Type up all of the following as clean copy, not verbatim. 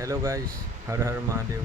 Hello guys, Har Har Mahadev.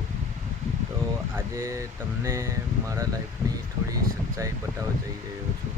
તો આજે તમને મારા લાઈફની થોડી સચ્ચાઈ બતાવવા જઈ રહ્યો છું.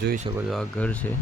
જોઈ શકો છો, આ ઘર છે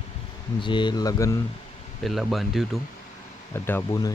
જે લગ્ન પહેલાં બાંધ્યું હતું. આ ધાબુને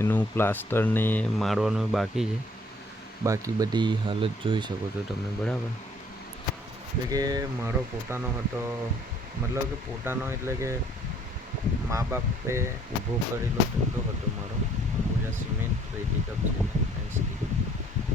એનું પ્લાસ્ટર ને મારવાનું બાકી છે. બાકી બધી હાલત જોઈ શકો છો તમે, બરાબર. એટલે કે મારો પોતાનો હતો, મતલબ કે પોતાનો એટલે કે મા બાપે ઊભો કરેલો ધંધો હતો મારો. અંબુજા સિમેન્ટ રેતી કપ છે એન્ડ સ્ટીલ.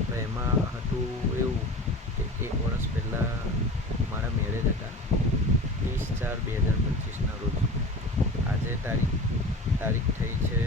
તો એમાં હતું એવું કે 1 વર્ષ પહેલાં મારા મેરેજ હતા 30/4/2025ના રોજ. આજે તારીખ થઈ છે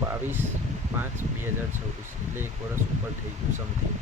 22/5/2026, એટલે 1 વર્ષ ઉપર થઈ ગયું સમથિંગ,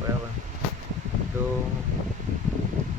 બરાબર. તો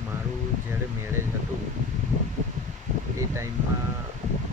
મારું જ્યારે મેરેજ હતું એ ટાઈમમાં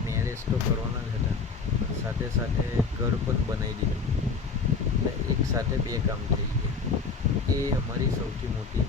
મેરેજ તો કરવાના જ હતા, પણ સાથે સાથે ઘર પણ બનાવી દીધું. એટલે એક સાથે 2 કામ થઈ ગયા. એ અમારી સૌથી મોટી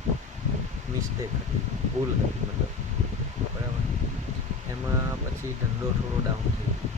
મિસ્ટેક હતી, ભૂલ હતી મતલબ, બરાબર. એમાં પછી ધંધો થોડો ડાઉન થઈ ગયો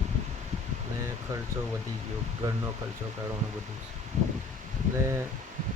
ને ખર્ચો વધી ગયો, ઘરનો ખર્ચો કાઢવાનો બધું જ. એટલે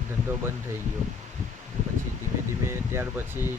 ધંધો બંધ થઈ ગયો. પછી ધીમે ધીમે ત્યાર પછી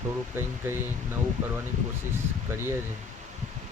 થોડુંક કંઈ નવું કરવાની કોશિશ કરીએ છીએ,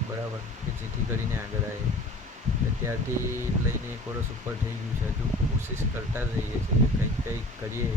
બરાબર, કે જેથી કરીને આગળ આવે. ત્યારથી લઈને 1 વર્ષ ઉપર થઈ ગયું છે. હજુ કોશિશ કરતા જ રહીએ છીએ કે કંઈક કરીએ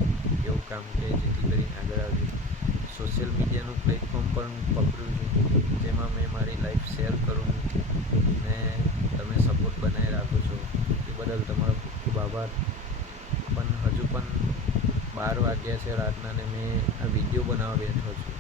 એવું કામ કે જેથી કરીને આગળ આવીએ. સોશિયલ મીડિયાનું પ્લેટફોર્મ પણ પકડ્યું છું, જેમાં મેં મારી લાઈફ શેર કરું ને તમે સપોર્ટ બનાવી રાખો છો એ બદલ તમારો ખૂબ ખૂબ આભાર. પણ હજુ પણ 12 વાગ્યા છે રાતના ને મેં આ વિડીયો બનાવવા બેઠો છું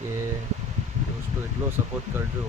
કે દોસ્તો એટલો સપોર્ટ કરજો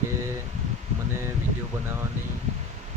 કે મને વિડીયો બનાવવાની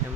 એમ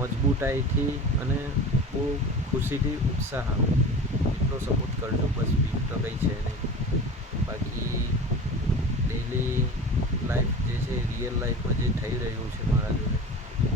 મજબૂતાઈથી અને બહુ ખુશીથી ઉત્સાહ આવે. એટલો સપોર્ટ કરજો બસ, બીજું તો કંઈ છે નહીં. બાકી ડેઈલી લાઈફ જે છે, રિયલ લાઈફમાં જે થઈ રહ્યું છે મારા જોડે,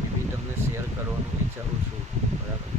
એ બી તમને શેર કરવાનું વિચારું છું, બરાબર.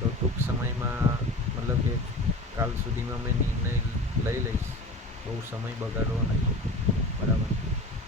તો ટૂંક સમયમાં, મતલબ કે કાલ સુધીમાં મેં નિર્ણય લઈ લઈશ. બહુ સમય બગાડવો નહીં, બરાબર.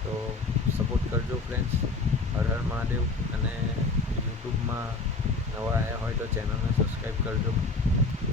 તો સપોર્ટ કરજો ફ્રેન્ડ્સ. હર હર મહાદેવ. અને યુટ્યુબમાં નવા આવ્યા હોય તો ચેનલને સબસ્ક્રાઈબ કરજો,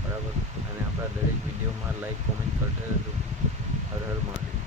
બરાબર. અને આપણા દરેક વિડીયોમાં લાઈક કોમેન્ટ કરતા રહેજો. હર હર મહાદેવ.